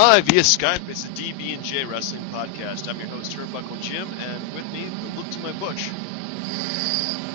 live via Skype. It's the DB&J Wrestling Podcast. I'm your host, Turnbuckle Jim, and with me, the look to my butch.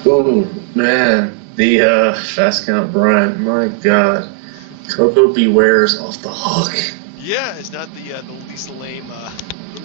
Ooh, man, the Fast Count Brian, my God. Coco Beware's off the hook. Yeah, it's not the least lame,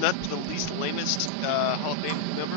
not the least lamest Hall of Fame member.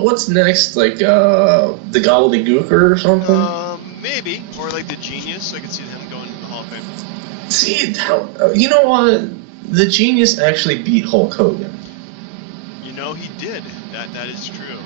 What's next? Like, the Gobbledygooker or something? Maybe. Or like the Genius. I could see him going to the Hall of Fame. See, you know what? The Genius actually beat Hulk Hogan. You know, he did. That is true.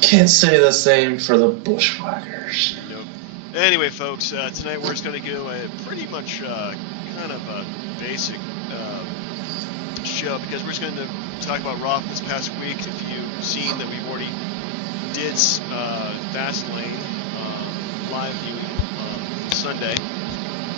Can't say the same for the Bushwhackers. Nope. Anyway, folks, tonight we're just going to do a pretty much kind of a basic show because we're just going to talk about Raw this past week. If you've seen that we've already did Fastlane live viewing Sunday,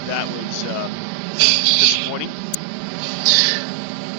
that was disappointing.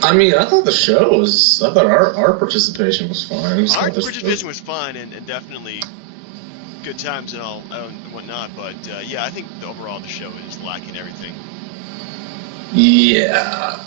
I mean, I thought our participation was fine. Our participation was fine and definitely good times and all and whatnot, but yeah, I think overall the show is lacking everything. Yeah,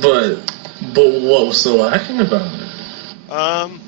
but what was so lacking about it?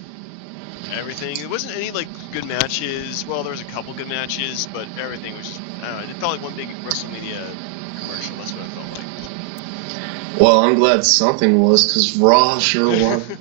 Everything. There wasn't any like good matches. Well, there was a couple good matches, but everything was just, I don't know, it felt like one big WrestleMania commercial. That's what it felt like. Well, I'm glad something was, because Raw sure was.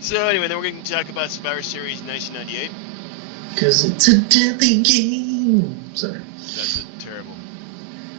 So anyway, then we're going to talk about Survivor Series 1998. Because it's a deadly game. Sorry. That's a terrible.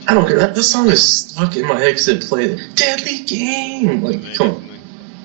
I don't care. That song is stuck in my head because it played Deadly Game. Like, come on.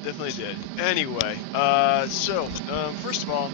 Definitely did. Anyway, so first of all,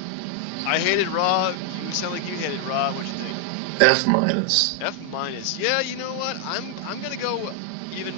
I hated Raw. You sound like you hated Raw. What'd you think? F minus. F minus. Yeah, you know what? I'm gonna go even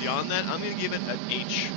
beyond that. I'm gonna give it an H.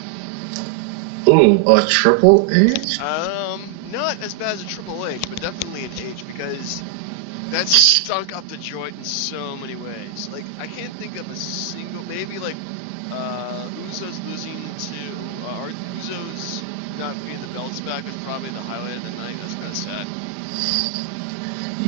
Ooh, a triple H? Not as bad as a triple H, but definitely an H because that's stunk up the joint in so many ways. Like I can't think of a single, maybe like. Usos losing to Usos not getting the belts back was probably the highlight of the night. That's kind of sad.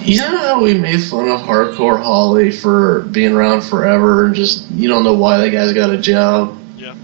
You know how we made fun of Hardcore Holly for being around forever and just you don't know why that guy's got a job? Yeah.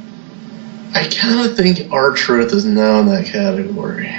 I kind of think R-Truth is now in that category.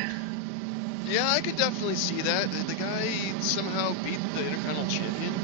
Yeah, I could definitely see that. The guy somehow beat the Intercontinental Champion.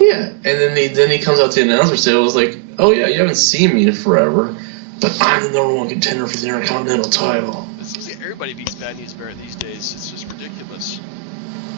Yeah, and then he comes out to the announcer's table. Was like, oh yeah, you haven't seen me in forever, but I'm the number one contender for the Intercontinental title. It seems like everybody beats Bad News Barrett these days. It's just ridiculous.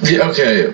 Yeah. Okay.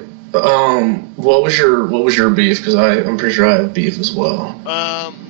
What was your beef? Because I'm pretty sure I have beef as well.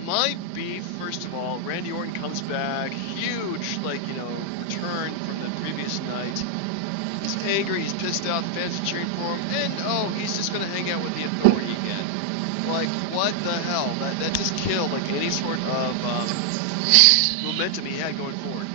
My beef, first of all, Randy Orton comes back, huge, return from the previous night. He's angry, he's pissed out, the fans are cheering for him, and he's just going to hang out with the Authority again. Like, what the hell? That just killed, any sort of momentum he had going forward.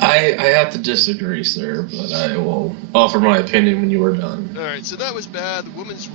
I have to disagree, sir, but I will offer my opinion when you are done. Alright, so that was bad. The women's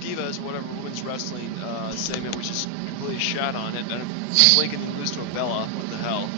divas, whatever, women's wrestling segment was just completely shot on it. Lincoln didn't lose to a Bella. What the hell?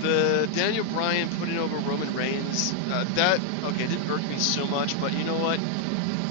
The Daniel Bryan putting over Roman Reigns, didn't irk me so much, but you know what?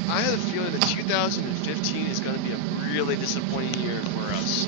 I have a feeling that 2015 is going to be a really disappointing year for us.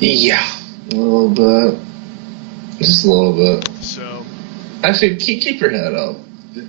Yeah, a little bit. Just a little bit. So, actually, keep your head up.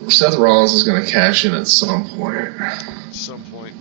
Seth Rollins is going to cash in at some point. Some point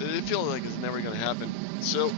it feels like it's never going to happen. So,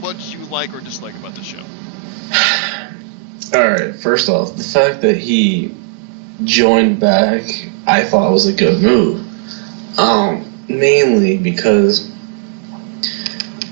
what do you like or dislike about the show? Alright, first off, the fact that he joined back, I thought was a good move. Mainly because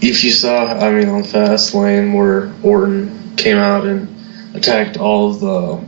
if you saw, on Fastlane where Orton came out and attacked all of the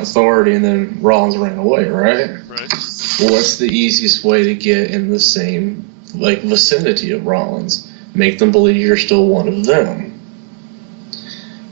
Authority and then Rollins ran away, right? Right. Well, what's the easiest way to get in the same, vicinity of Rollins? Make them believe you're still one of them.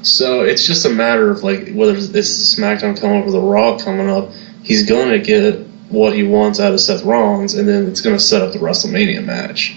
So it's just a matter of whether it's SmackDown coming up or the Raw coming up, he's going to get what he wants out of Seth Rollins, and then it's going to set up the WrestleMania match.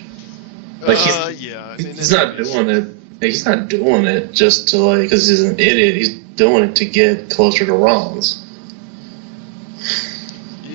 He's not doing it. He's not doing it just to because he's an idiot. He's doing it to get closer to Rollins.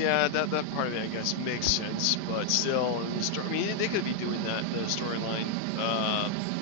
yeah, that part of it, I guess, makes sense. But still, I mean, they could be doing that, the storyline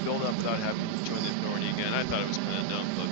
build up without having to join the Authority again. I thought it was kind of dumb, but.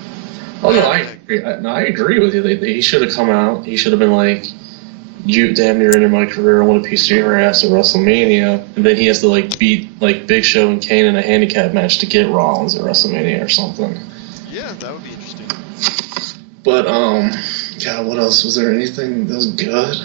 Oh no, I agree. I agree with you. He should have come out. He should have been like, "You damn near ended my career. I want a piece of your ass at WrestleMania," and then he has to like beat like Big Show and Kane in a handicap match to get Rollins at WrestleMania or something. Yeah, that would be interesting. But God, what else was there? Anything that was good?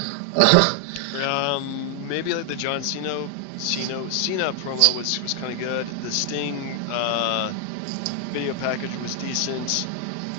Maybe like the John Cena promo was kind of good. The Sting video package was decent.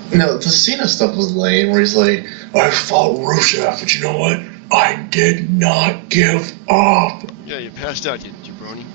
No, the Cena stuff was lame, where he's like, "I fought Rusev, but you know what? I did not give up." Yeah, you passed out, you jabroni.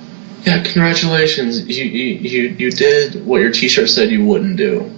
Yeah, congratulations. You did what your T-shirt said you wouldn't do.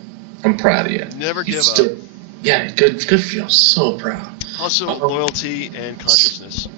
I'm proud of you. Never give up. Yeah, good for you. I'm so proud. Also, loyalty and consciousness.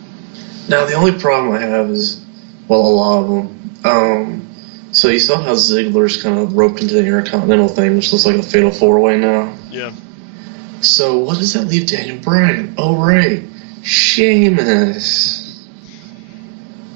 Now, the only problem I have is, well, a lot of them. So you saw how Ziggler's kind of roped into the Intercontinental thing, which looks like a fatal four-way now? Yeah. So what does that leave Daniel Bryan? Oh, right. Sheamus.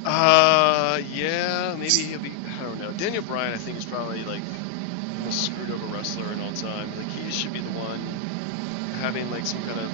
Yeah, maybe he'll be, I don't know. Daniel Bryan, I think, is probably, like, the most screwed over wrestler in all time. Like, he should be the one having, like, some kind of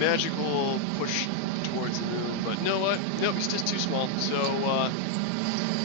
magical push towards the moon. But you know what? Nope, he's just too small. So,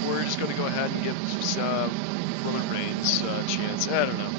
we're just going to go ahead and give Roman Reigns a chance. I don't know.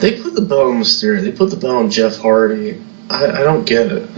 They put the belt on Mysterio. They put the belt on Jeff Hardy. I don't get it.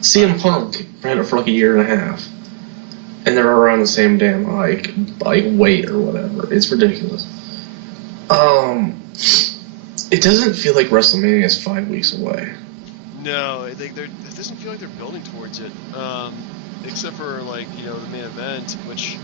CM Punk ran it for like a year and a half. And they're around the same damn like weight or whatever. It's ridiculous. It doesn't feel like WrestleMania is 5 weeks away. No, it doesn't feel like they're building towards it. Except for like, you know, the main event, which,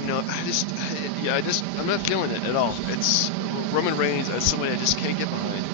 you know, I'm not feeling it at all. It's Roman Reigns as somebody I just can't get behind.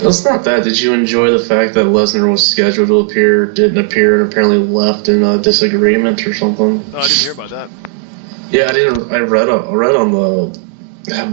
It's not that. Did you enjoy the fact that Lesnar was scheduled to appear, didn't appear, and apparently left in a disagreement or something? No, I didn't hear about that. Yeah, I didn't. I read on the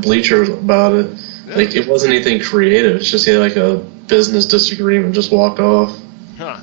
bleachers about it. Yeah. Like, it wasn't anything creative. It's just he had like a business disagreement, just walked off. Huh.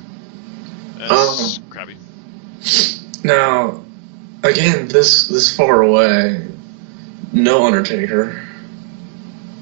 That's crappy. Now, again, this far away, no Undertaker.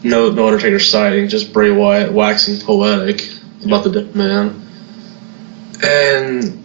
No Undertaker sighting, just Bray Wyatt waxing poetic about the dead man. And,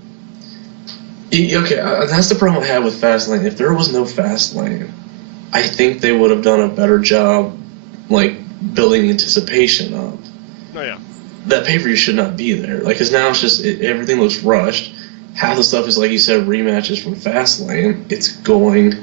okay, that's the problem I had with Fastlane. If there was no Fastlane, I think they would have done a better job, like, building anticipation up. Oh, yeah. That pay-per-view should not be there. Like, because now it's just, everything looks rushed. Half the stuff is, like you said, rematches from Fastlane. It's going,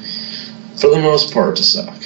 for the most part, to suck.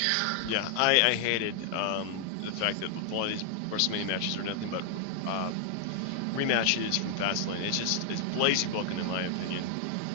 Yeah, I hated the fact that all these WrestleMania matches are nothing but rematches from Fastlane. It's lazy booking, in my opinion.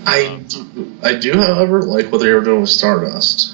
I do, however, like what they were doing with Stardust.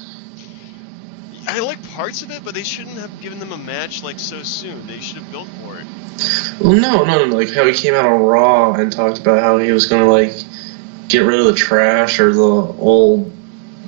I like parts of it, but they shouldn't have given them a match like so soon. They should have built for it. Well, no, like how he came out on Raw and talked about how he was going to like get rid of the trash or the old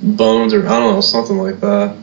bones or I don't know, something like that.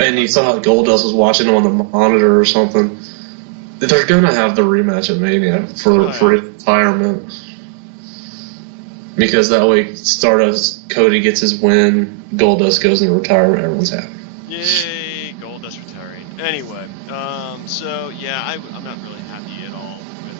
And you saw how Goldust was watching him on the monitor or something. They're going to have the rematch at Mania for retirement. Because that way Stardust, Cody gets his win, Goldust goes into retirement, everyone's happy. Yay, Goldust retiring. Anyway, so yeah, I'm not really happy at all with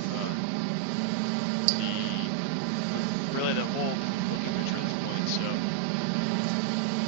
the whole booking picture at this point, so.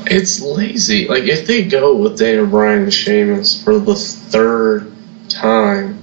It's lazy. Like, if they go with Daniel Bryan and Sheamus for the third time,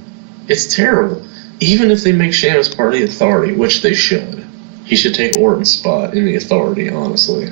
it's terrible. Even if they make Sheamus part of the Authority, which they should. He should take Orton's spot in the Authority, honestly.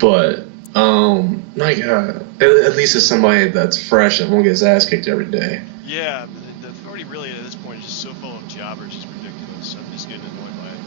But, my God, at least it's somebody that's fresh and won't get his ass kicked every day. Yeah, the Authority really at this point is just so full of jobbers, it's ridiculous. I'm just getting annoyed by it.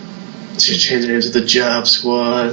They should change it into the Job Squad,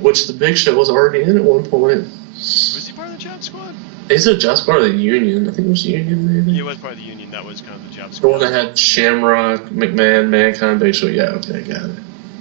which the Big Show was already in at one point. Was he part of the Job Squad? He's a Job Squad of the Union. I think it was Union, maybe. He was part of the Union. That was kind of the Job Squad. The one that had Shamrock, McMahon, Mankind, Big Show. Yeah, okay, got it.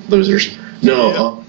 Losers. No,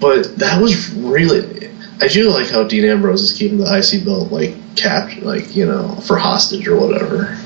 but that was really... I do like how Dean Ambrose is keeping the IC belt, like, capped, like, you know, for hostage or whatever.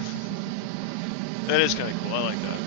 That is kind of cool. I like that.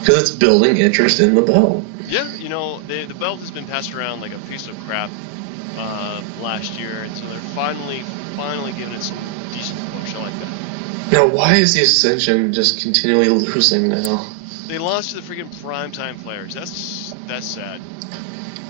Because it's building interest in the belt. Yeah, the belt has been passed around like a piece of crap last year, and so they're finally giving it some decent push. I like that. Now, why is the Ascension just continually losing now? They lost to the freaking primetime players. That's sad.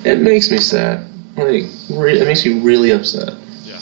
It makes me sad. Like, it makes me really upset. Yeah.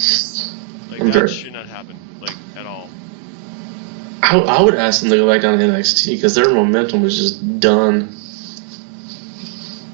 Like, that should not happen, like, at all. I would ask them to go back down to NXT, because their momentum is just done.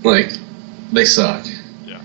Like, they suck. Yeah.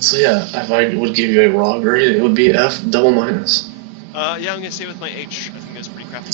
So yeah, if I would give you a Raw grade, it would be F double minus. Yeah, I'm gonna stay with my H. I think that's pretty crappy.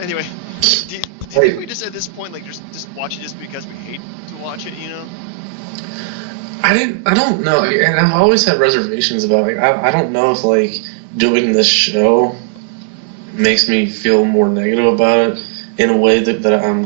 Anyway, do you think we just at this point like just watch it just because we hate to watch it, I don't know, and I've always had reservations about I don't know if like doing this show makes me feel more negative about it in a way that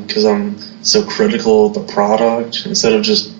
because I'm so critical of the product instead of just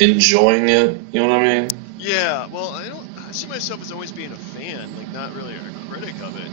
enjoying it. You know what I mean? Yeah. Well, I see myself as always being a fan, like not really a critic of it.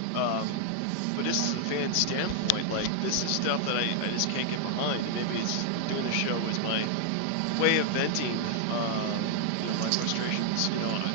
But just as a fan standpoint, like this is stuff that I just can't get behind. And maybe it's doing the show as my way of venting, my frustrations.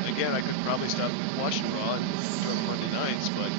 Again, I could probably stop watching Raw and enjoy Monday nights, but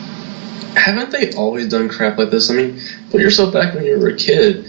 haven't they always done crap like this? I mean, put yourself back when you were a kid.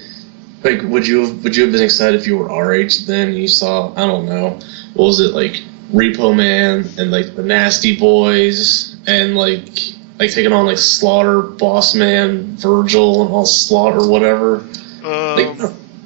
Like, would you have been excited if you were our age then and you saw, I don't know, what was it, like Repo Man and like the Nasty Boys and like taking on like Slaughter, Boss Man, Virgil, and all Slaughter, whatever.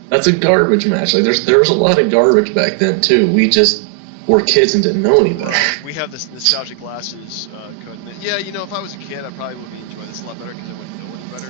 That's a garbage match. Like there was a lot of garbage back then too. We just were kids and didn't know any better. We have this nostalgic glasses code. Yeah, if I was a kid, I probably would enjoy this a lot better because I wouldn't know any better.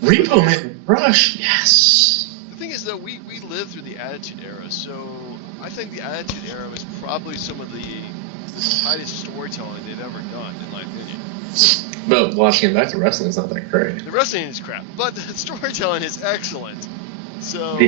Repo Man, Rush, yes. The thing is, though, we lived through the Attitude Era, so I think the Attitude Era was probably some of the tightest storytelling they've ever done, in my opinion. But watching it back to wrestling is not that great. The wrestling is crap, but the storytelling is excellent. So,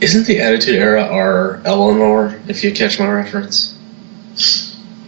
isn't the Attitude Era our Eleanor? If you catch my reference,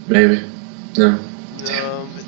maybe. No. Damn it,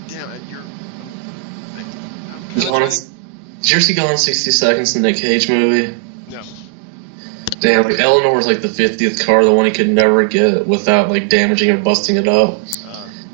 Did you ever see Gone 60 Seconds, the Nick Cage movie? No. Damn, like Eleanor's like the 50th car, the one he could never get without like damaging or busting it up.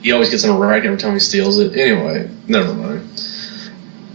He always gets in a wreck every time he steals it. Anyway, never mind.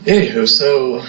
Anywho, so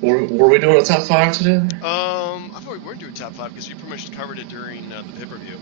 were we doing a top 5 today? I thought we weren't doing top 5 because we pretty much covered it during the pay-per-view.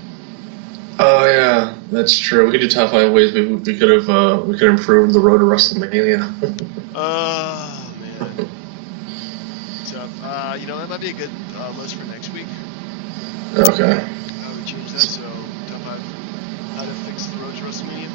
Oh yeah, that's true. We could do top 5 ways we could improve the road to WrestleMania. Oh man. So that might be a good list for next week. Okay. I would change that. So top 5, how to fix the road to WrestleMania.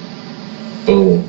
Boom.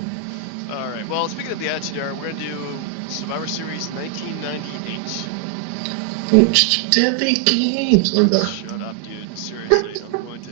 All right. Well, speaking of the Attitude Era, we're gonna do Survivor Series 1998. Deadly Games. I'm done. Shut up, dude. Seriously, I'm going to.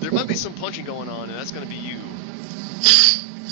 There might be some punching going on, and that's going to be you.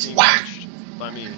Being punched by me. With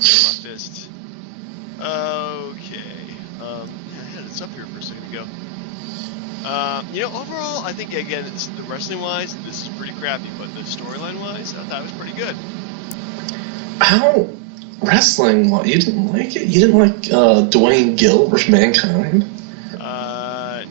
my fist. Okay. I had it up here for a second ago. Overall, I think, again, the wrestling-wise, this is pretty crappy, but the storyline-wise, I thought it was pretty good. How? Wrestling? What? You didn't like it? You didn't like Dwayne Gill versus Mankind? No.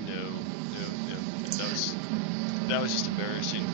That was just embarrassing.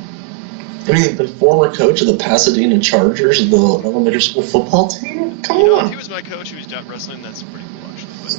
I mean, the former coach of the Pasadena Chargers, the elementary school football team? Come on. If he was my coach who was not wrestling, that's pretty cool, actually. But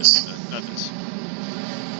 not this.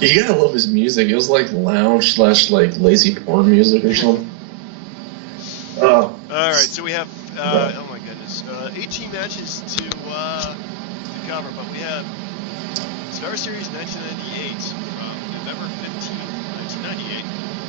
You gotta love his music. It was like lounge / like lazy porn music or something. Alright, so we have, oh my goodness, 18 matches to cover, but we have Survivor Series 1998 from November 15th, 1998.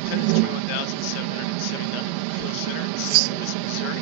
Attendance 21,779 Kill Center in St. Louis, Missouri.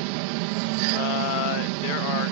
There are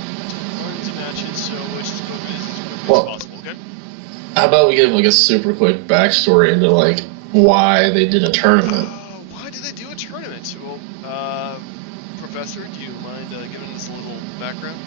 tons of matches, so let's just go through this as quickly as possible, okay? How about we give like a super quick backstory into like why they did a tournament? Why did they do a tournament? Well, Professor, do you mind giving us a little background?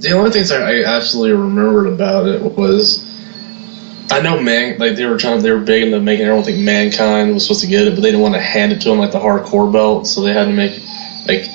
The only things I absolutely remembered about it was I know they were big into making everyone think Mankind was supposed to get it, but they didn't want to hand it to him like the hardcore belt, so they had to make like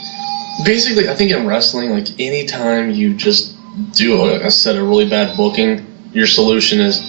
basically, I think in wrestling, like anytime you just do a set of really bad booking, your solution is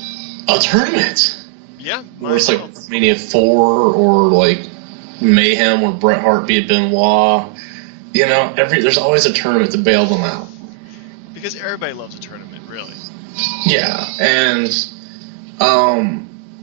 a tournament. Yeah, Or it's like Mania 4 or like Mayhem where Bret Hart beat Benoit. You know, there's always a tournament to bail them out. Because everybody loves a tournament, really. Yeah, and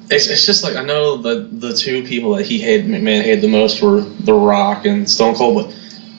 it's just like I know the two people that McMahon hated the most were The Rock and Stone Cold, but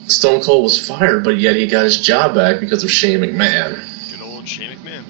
Stone Cold was fired, but yet he got his job back because of Shane McMahon. Good old Shane McMahon.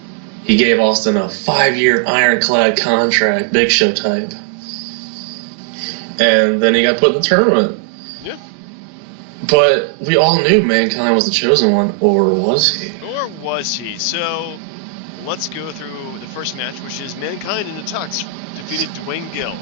He gave Austin a 5-year ironclad contract, Big Show type. And then he got put in the tournament. Yeah. But we all knew Mankind was the chosen one, or was he? Or was he? So, let's go through the first match, which is Mankind in the Tux defeated Dwayne Gill.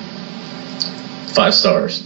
5 stars.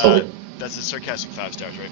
Totally. That's a sarcastic 5 stars, right?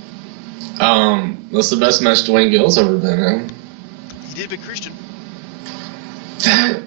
That's the best match Dwayne Gill's ever been in. He did beat Christian. That,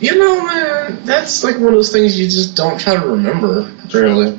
you know, man, that's like one of those things you just don't try to remember, really.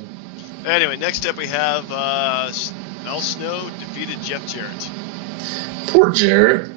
Anyway, next up we have Al Snow defeated Jeff Jarrett. Poor Jarrett.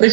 Like,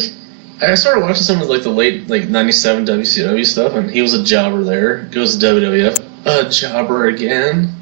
I started watching some of like the late 97 WCW stuff, and he was a jobber there. Goes to WWF, a jobber again.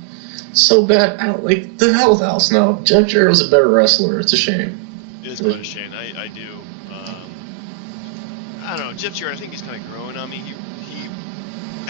So bad. Like, the hell with Al Snow. Jeff Jarrett was a better wrestler. It's a shame. It is quite a shame. I do. I don't know. Jeff Jarrett, I think he's kind of growing on me. He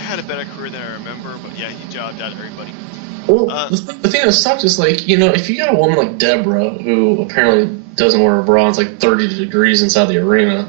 had a better career than I remember, but yeah, he jobbed out everybody. Well, the thing that sucks is, like, you know, if you got a woman like Deborah, who apparently doesn't wear a bra, it's like 30 degrees inside the arena,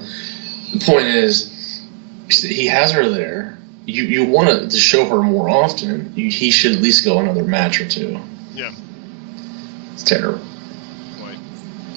the point is, he has her there. You want to show her more often. He should at least go another match or two. Yeah. It's terrible. Quite.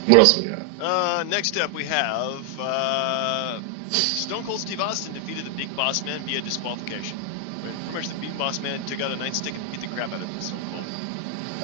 What else we got? Next up we have Stone Cold Steve Austin defeated the Big Boss Man via disqualification. Pretty much the Big Boss Man took out a nightstick and beat the crap out of Stone Cold.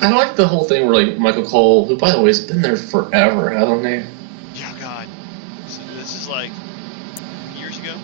I like the whole thing where, like, Michael Cole, who, by the way, has been there forever, hasn't he? Yeah, God. This is like years ago?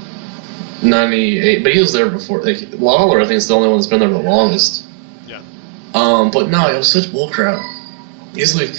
98, but he was there before. Like, Lawler, I think, is the only one that's been there the longest. Yeah. But no, it was such bullcrap. He's like,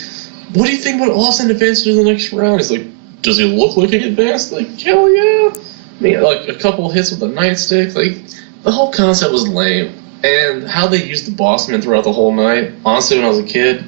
what do you think about Austin advancing to the next round? He's like, does he look like he advanced? Like, hell yeah. I mean, like, a couple hits with a nightstick. Like, the whole concept was lame. And how they used the Boss Man throughout the whole night, honestly, when I was a kid,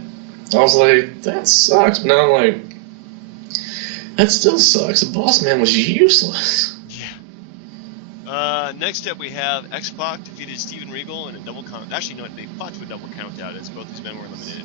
I was like, that sucks. But now I'm like, that still sucks. The Boss Man was useless. Yeah. Next up we have X-Pac defeated Steven Regal in a double count. Actually, no, they fought to a double count out as both these men were eliminated.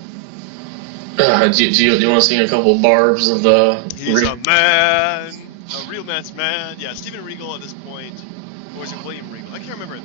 Do you want to sing a couple barbs of the... He's a man, a real man's man. Yeah, Steven Regal at this point, or was it William Regal? I can't remember.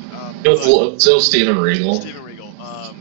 It was still Steven Regal. Steven Regal.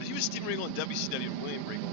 He was Steven Regal in WCW and William Regal.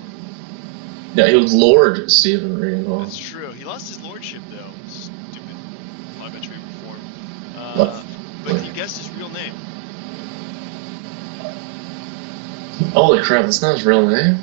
Yeah, he was Lord Steven Regal. That's true. He lost his lordship, though. Stupid arbitrary reform. But can you guess his real name? Holy crap, that's not his real name?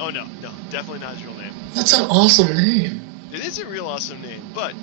Oh, no, definitely not his real name. That's an awesome name. It is a real awesome name, but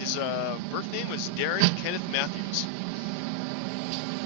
his birth name was Darren Kenneth Matthews.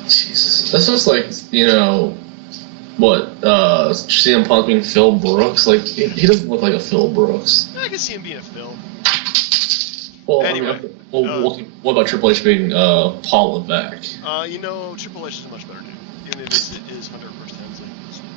Jesus. That's just like, you know, what, CM Punk being Phil Brooks? Like, he doesn't look like a Phil Brooks. I can see him being a Phil. Well, Anyway. What about Triple H being Paul Levesque? You know, Triple H is a much better name, even if it is Hunter First Hensley.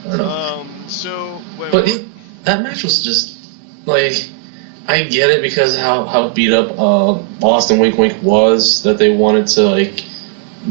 I don't know. But that match was just, like, I get it because how beat up Austin Wink Wink was, that they wanted to, like,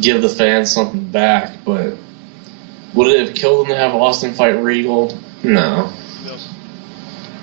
give the fans something back, but would it have killed them to have Austin fight Regal? No. No.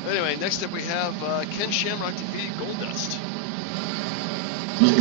Anyway, next up we have Ken Shamrock defeated Goldust.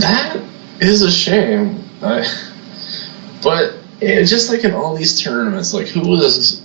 That is a shame. But it's just like in all these tournaments, like, who was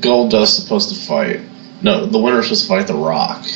Goldust supposed to fight? No, the winner was supposed to fight The Rock.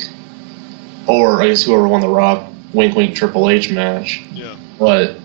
Or, I guess, whoever won The Rock, Wink Wink Triple H match. Yeah. But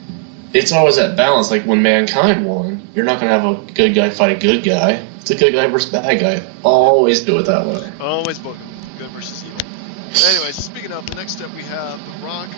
it's always that balance. Like, when Mankind won, you're not going to have a good guy fight a good guy. It's a good guy versus bad guy. Always do it that way. Always book him. Good versus evil. Anyways, speaking of, the next step we have The Rock.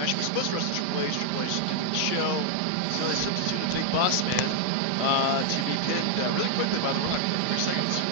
Actually, we're supposed to wrestle Triple H. Triple H didn't show. So they substituted Big Boss Man to be pinned really quickly by The Rock in 3 seconds.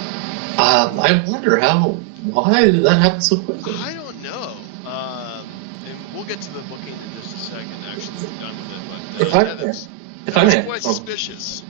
I wonder why did that happen so quickly? I don't know. And we'll get to the booking in just a second. Actually, we're done with it. But if I may, quite suspicious.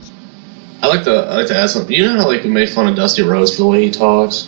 I like to ask something. You know how like we made fun of Dusty Rhodes for the way he talks?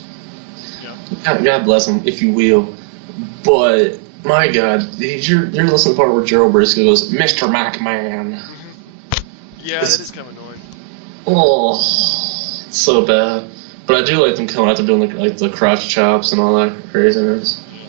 Yeah. God bless him, if you will. But my God, you're listening to the part where Gerald Briscoe goes, "Mr. McMahon." Mm-hmm. Yeah, that is kind of annoying. Oh, it's so bad. But I do like them coming out there doing the crotch chops and all that craziness. Yeah.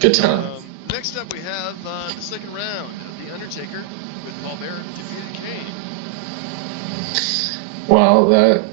Good time. Next up, we have the second round of The Undertaker with Paul Bearer defeated Kane. Well, that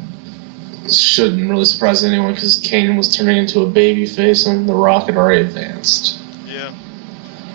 shouldn't really surprise anyone because Kane was turning into a babyface and The Rock had already advanced. Yeah.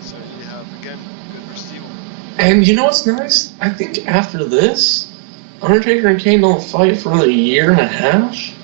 So you have, again, good versus evil. And you know what's nice? I think after this, Undertaker and Kane don't fight for another year and a half.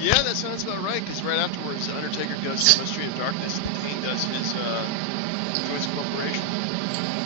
Yeah, that sounds about right, because right afterwards, Undertaker goes to Mystery of Darkness, and Kane does his Joyce Corporation.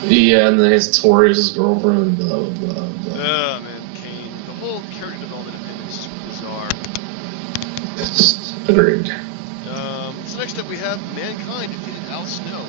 Yeah, and then his Tori is his girlfriend, blah, blah, blah. Oh, man, Kane. The whole character development of him is just bizarre. Yes, agreed. So next up, we have Mankind defeated Al Snow.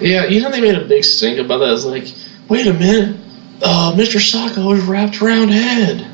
Yeah, you know they made a big stink about that. It's like, wait a minute, Mr. Sacco is wrapped around head.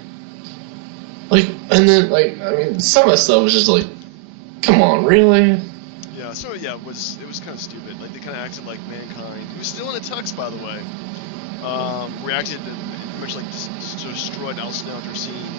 Like, and then, like, I mean, some of that stuff was just like, come on, really? Yeah, so yeah, it was kind of stupid. Like, they kind of acted like Mankind, who was still in a tux, by the way, reacted to pretty much like destroyed Al Snow after seeing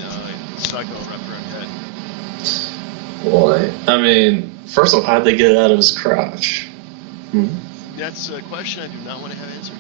Sacco wrapped around head. Well, I mean, first of all, how'd they get it out of his crotch? That's a question I do not want to have answered.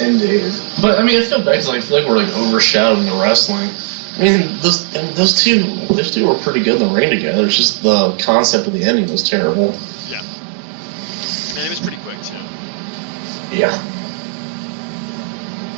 Indeed. But I mean, I feel bad because I feel like we're like overshadowing the wrestling. I mean, those two were pretty good in the ring together. It's just the concept of the ending was terrible. Yeah. And it was pretty quick too. Yeah.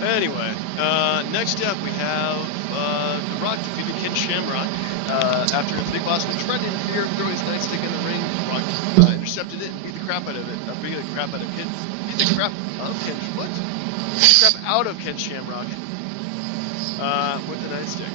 Anyway, next up we have The Rock defeated Ken Shamrock after the Big Boss tried to interfere and throw his nightstick in the ring. The Rock intercepted it, beat the crap out of it. Beat the crap out of Ken. Beat the crap of Ken. What? Beat the crap out of Ken Shamrock with the nightstick.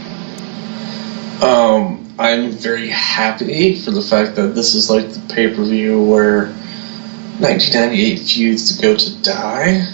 I'm very happy for the fact that this is like the pay-per-view where 1998 feuds to go to die.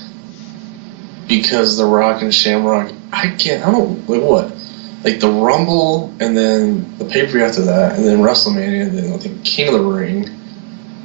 Because The Rock and Shamrock, like the Rumble, and then the pay-per-view after that, and then WrestleMania, and then I think King of the Ring,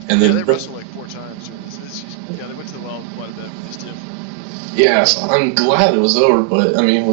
and then they wrestled like 4 times during this. They went to the well quite a bit with this too. Yeah, so I'm glad it was over, but I mean,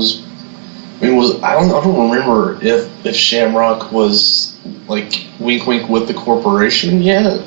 I don't remember if Shamrock was like wink wink with the corporation yet.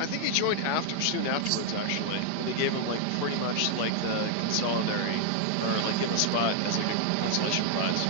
I think he joined soon afterwards actually. They gave him like pretty much like the consolidatory, or like give him a spot as like a consolation prize.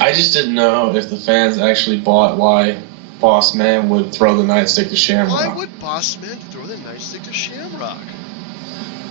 I just didn't know if the fans actually bought why Boss Man would throw the nightstick to Shamrock. Why would Boss Man throw the nightstick to Shamrock?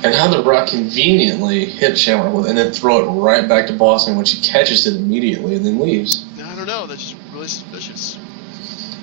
And how The Rock conveniently hit Shamrock with, and then throw it right back to Boss Man, which he catches it immediately and then leaves. I don't know. That's just really suspicious.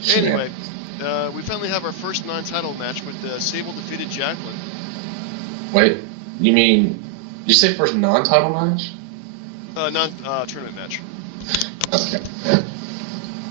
Yeah. Anyway, we finally have our first non-title match with Sable defeated Jacqueline. Wait, did you say first non-title match? Non-tournament match. Okay.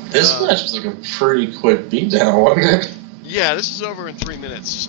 This match was like a pretty quick beatdown, wasn't it? Yeah, this is over in 3 minutes,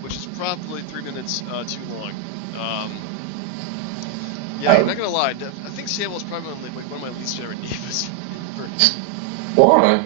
which is probably 3 minutes too long. Yeah, I'm not gonna lie. I think Sable is probably one of my least favorite divas. Why?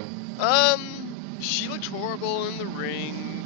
She looked horrible in the ring.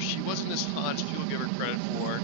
She wasn't as hot as people give her credit for.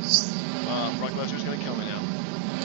Brock Lesnar's gonna kill me now.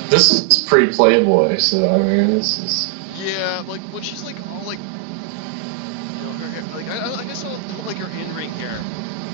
This is pretty Playboy, so I mean, this is. Yeah, like when she's like all like, you know, her hair, like I guess I don't like her in-ring hair.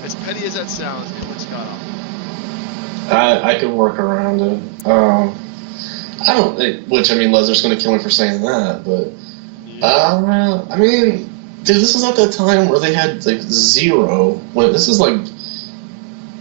As petty as that sounds, it looks god awful. I could work around it. I don't think, which I mean, Lesnar's gonna kill me for saying that, but I mean, dude, this is at that time where they had like zero. This is like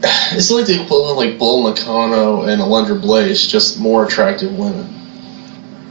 the equivalent of like Bull Nakano and Alundra Blaze, just more attractive women.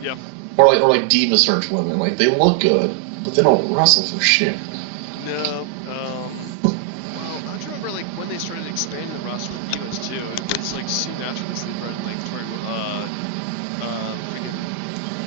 Yep. Or like diva search women. Like they look good, but they don't wrestle for shit. No. Well, I do remember like when they started expanding the roster with divas too. It was like soon after this they brought like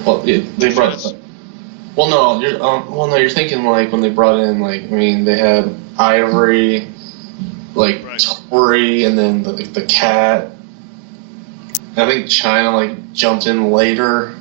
Well, they brought. Well, no, you're thinking like when they brought in like I mean they had Ivory, like Right. Tori, and then the cat. I think China like jumped in later,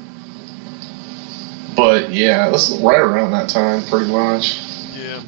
but yeah, this is right around that time, pretty much. Yeah.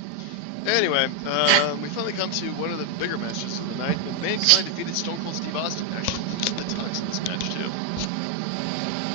Anyway, we finally come to one of the bigger matches of the night. When Mankind defeated Stone Cold Steve Austin. Actually, the tons in this match too.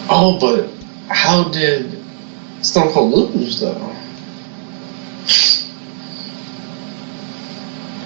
Oh, but how did Stone Cold lose though?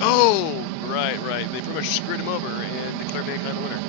Oh, right. They pretty much screwed him over and declared Mankind the winner.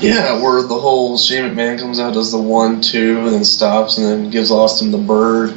Yeah, where the whole Shane McMahon comes out, does the 1-2, and then stops, and then gives Austin the bird,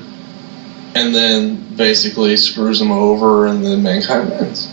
and then basically screws him over, and then Mankind wins.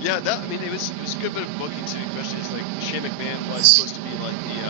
Yeah, it was a good bit of booking too, especially as like Shane McMahon was supposed to be like the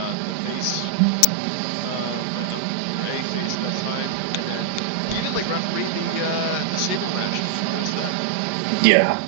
face, or a face at that time, and then he even like refereed the Sable match. Yeah.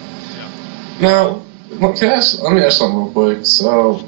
Now, let me ask something real quick. So,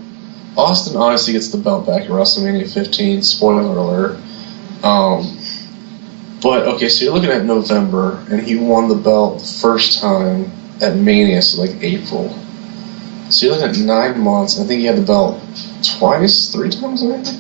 Austin obviously gets the belt back at WrestleMania 15. Spoiler alert. But okay, so you're looking at November, and he won the belt the first time at Mania, so like April. So you're looking at 9 months. I think he had the belt twice, 3 times, maybe.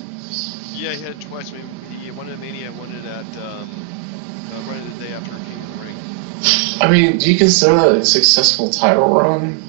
Yeah, he had it twice. Maybe he won it at Mania, won it at right the day after he came to the ring. I mean, do you consider that a successful title run?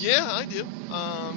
Yeah, I do.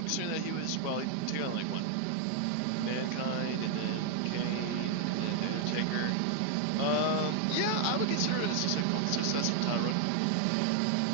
Considering that he took on like what? Mankind, and then Kane, and then Undertaker. Yeah, I would consider it a successful title run.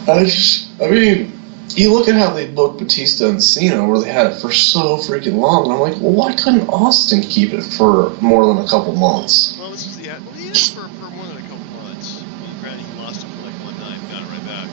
I mean, you look at how they booked Batista and Cena, where they had it for so freaking long, and I'm like, well, why couldn't Austin keep it for more than a couple months? Well, this was he had it for more than a couple months. I mean, granted, he lost it for like one night, got it right back.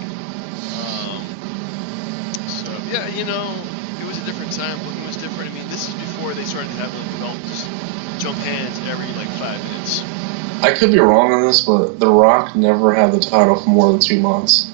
So yeah, it was a different time. Booking was different. I mean, this is before they started having like, the belts jump hands every like 5 minutes. I could be wrong on this, but The Rock never had the title for more than 2 months.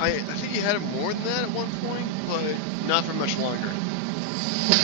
I think he had it more than that at one point, but not for much longer.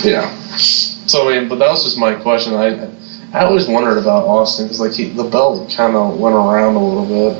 Yeah. So I mean, but that was just my question. I always wondered about Austin because like the belt kind of went around a little bit.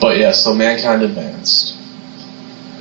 But yeah, so Mankind advanced.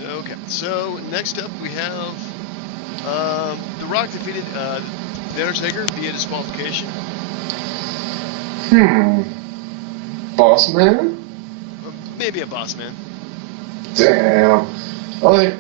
Okay, so next up we have The Rock defeated The Undertaker via disqualification. Boss Man? Maybe a boss man. Damn. I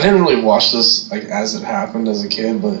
didn't really watch this like as it happened as a kid, but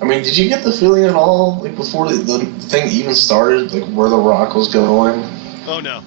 I mean, did you get the feeling at all like before the thing even started, like where The Rock was going? Oh no,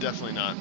definitely not.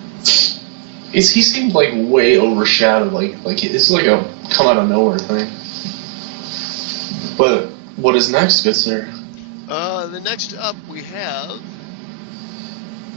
He seemed like way overshadowed, like it's like a come out of nowhere thing. But what is next, good sir? The next up we have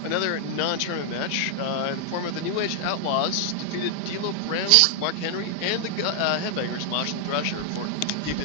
another non-tournament match in the form of the New Age Outlaws defeated D'Lo Brown, Mark Henry, and the Headbangers, Mosh and Thrasher, to keep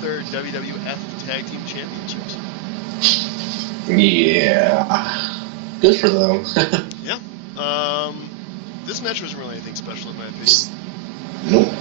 their WWF Tag Team Championships. Yeah, good for them. Yeah. This match wasn't really anything special in my opinion. Nope.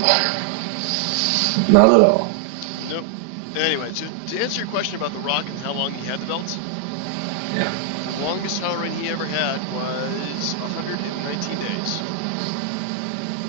Not at all. Nope. Anyway, to answer your question about The Rock and how long he had the belts. Yeah. The longest title reign he ever had was 119 days.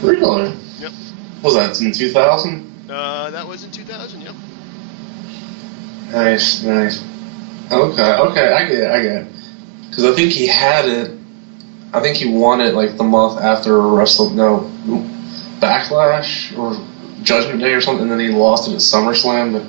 Really? Yep. Was that in 2000? That was in 2000, yep. Nice. Okay, I get it. Because I think he had it, I think he won it like the month after Backlash or Judgment Day or something, and then he lost it at SummerSlam to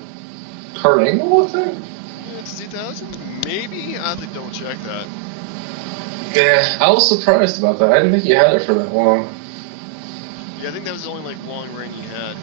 Kurt Angle, I think. It's 2000? Maybe? I have to double check that. Yeah, I was surprised about that. I didn't think he had it for that long. Yeah, I think that was the only like long reign he had.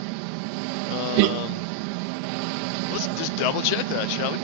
Let's just double check that, shall we?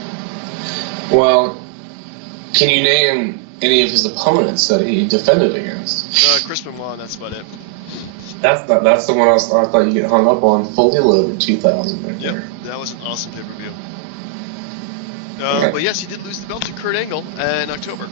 Well, can you name any of his opponents that he defended against? Chris Benoit, that's about it. That's the one I thought you get hung up on. Fully Loaded 2000 right there. Yep, that was an awesome pay-per-view. Okay. But yes, he did lose the belt to Kurt Angle in October.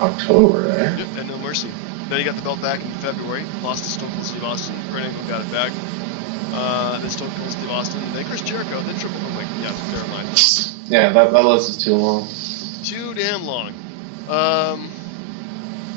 October, eh? Yep, and No Mercy. Then he got the belt back in February, lost to Stone Cold Steve Austin. Kurt Angle got it back. Then Stone Cold Steve Austin, then Chris Jericho, then Triple H. Wait, yeah, never mind. Yeah, that list is too long. Too damn long.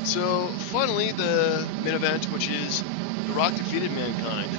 So finally, the main event, which is The Rock defeated Mankind to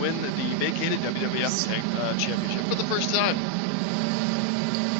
win the vacated WWF Championship for the first time.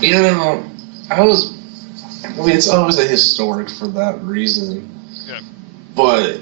You know, it's always a historic for that reason. Yeah. But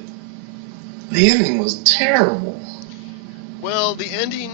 the ending was terrible. Well, the ending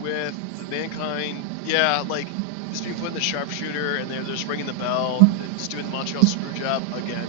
with Mankind, yeah, like just being put in the sharpshooter and they're just ringing the bell and just doing the Montreal Screwjob again.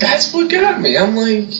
That's what got me. I'm like,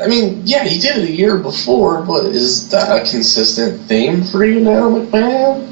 I mean, yeah, he did it a year before, but is that a consistent theme for you now, McMahon?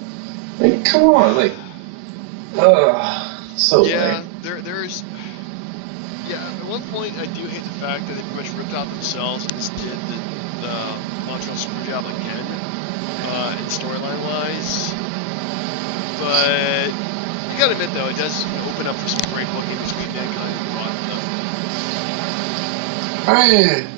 Like, come on, like, so yeah, lame. there's. Yeah, at one point I do hate the fact that they pretty much ripped out themselves and just did the Montreal Screwjob again, in storyline wise. But you gotta admit though, it does open up for some great booking between Mankind and Rock.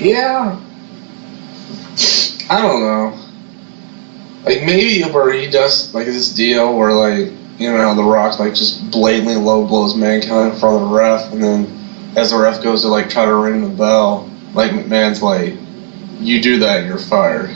Yeah. I don't know. Like, maybe where he does, like, this deal where, like, you know, The Rock, like, just blatantly low blows Mankind in front of the ref, and then as the ref goes to, like, try to ring the bell, like, McMahon's like, you do that, you're fired.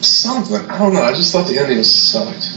Something. I don't know. I just thought the ending sucked.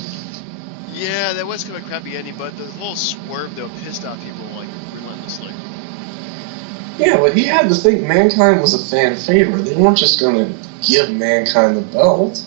Yeah, that was kind of a crappy ending, but the whole swerve, though, pissed off people, like, relentlessly. Yeah, but you had to think Mankind was a fan favorite. They weren't just going to give Mankind the belt.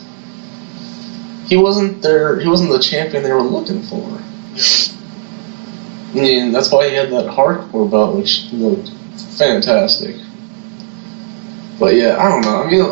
He wasn't the champion they were looking for. Yeah. I mean, that's why he had that hardcore belt, which looked fantastic. But yeah, I don't know. I mean,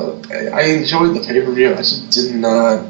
I enjoyed the pay-per-view. I just did not.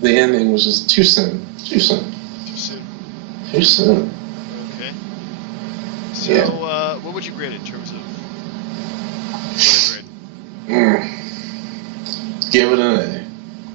The ending was just too soon. Too soon. Too soon. Too soon. Okay. So, yeah. What would you grade it in terms of what I grade? Give it an A.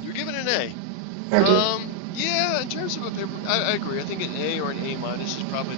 You're giving it an A. I do. Yeah, in terms of a paper, I agree. I think an A or an A minus is probably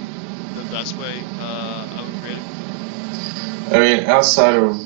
the best way I would grade it. I mean, outside of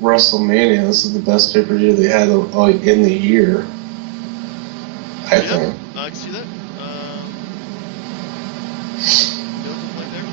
WrestleMania, this is the best pay-per-view they had like in the year. I think. I can see that. Like there.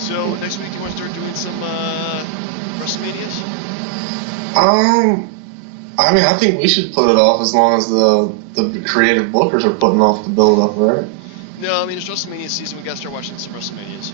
So next week, do you want to start doing some WrestleManias? I mean, I think we should put it off as long as the creative bookers are putting off the build-up, right? No, I mean, it's WrestleMania season. We got to start watching some WrestleManias.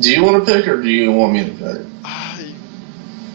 Do you want to pick, or do you want me to pick?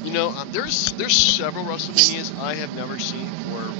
You know, there's several WrestleManias I have never seen for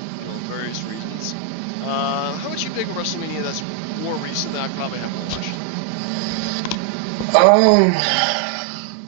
various reasons. How about you pick a WrestleMania that's more recent that I probably haven't watched?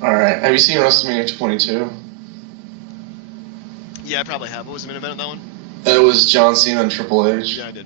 All right. Have you seen WrestleMania 22? Yeah, I probably have. What was the main event of that one? It was John Cena and Triple H. Yeah, I did.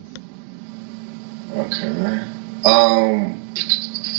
Okay.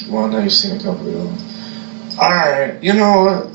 Well, now you've seen a couple of them. All right. You know what?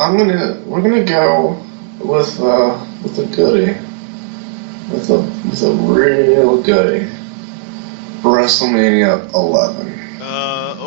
We're gonna go with a goodie, with a real goodie. WrestleMania 11.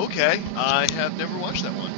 Okay. I have never watched that one.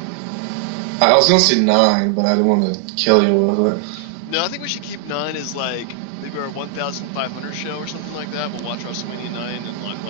I was gonna say 9, but I didn't want to kill you with it. No, I think we should keep 9 as like maybe our 1,500 show or something like that. We'll watch WrestleMania 9 and live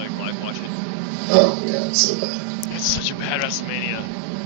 watch it. Oh yeah, it's so bad. It's such a bad WrestleMania.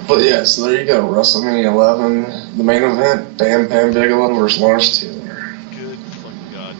But yeah, so there you go. WrestleMania 11, the main event: Bam Bam Bigelow versus Lars Taylor. Good fucking god.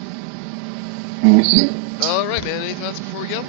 Mm-hmm. All right, man. Anything else before we go?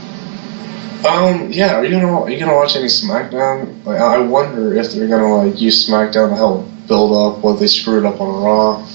Yeah. Are you gonna watch any SmackDown? Like, I wonder if they're gonna like use SmackDown to help build up what they screwed up on Raw.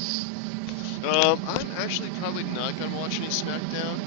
I'm actually probably not gonna watch any SmackDown,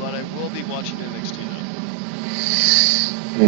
but I will be watching NXT though.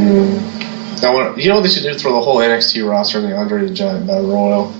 You know what they should do? Throw the whole NXT roster in the Andre the Giant Battle Royal.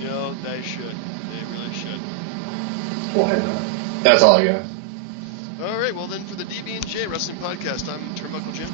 You know, they should. They really should. Why not? That's all I got. All right, well then for the DB&J Wrestling Podcast, I'm Turnbuckle Jim.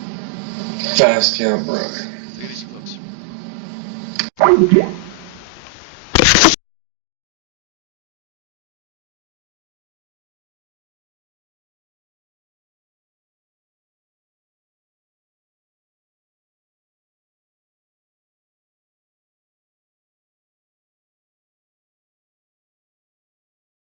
Fast Count Brian. Take it easy, folks.